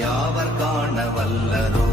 யாவர் காண வல்லரோ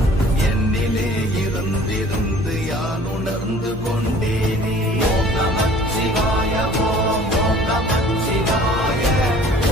என்னிலே இருந்திருந்து யான் உணர்ந்து கொண்டேனே. ஓம் நமச்சிவாய ஓம் ஓம் நமச்சிவாய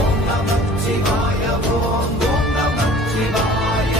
ஓம் நமச்சிவாய ஓம் ஓம் நமச்சிவாய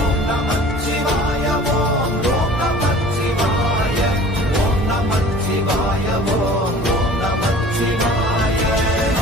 ஓம் நமச்சிவாய ஓம் ஓம் நமச்சிவாய ஓம் நமச்சிவாய ஓம் ஓம் நமச்சிவாய.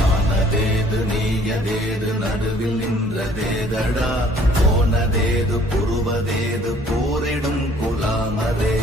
ஆனதேது நீயதேது நடுவில் நின்றதேதடா போனதேது புருவதேது போரிடும் குலாமரே.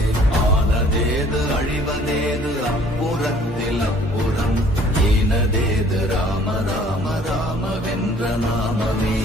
ஆனதேது அழிவதேது அப்புறத்தில் அப்புறம் ஈனதேது ராம ராம ராம வென்ற நாமமே.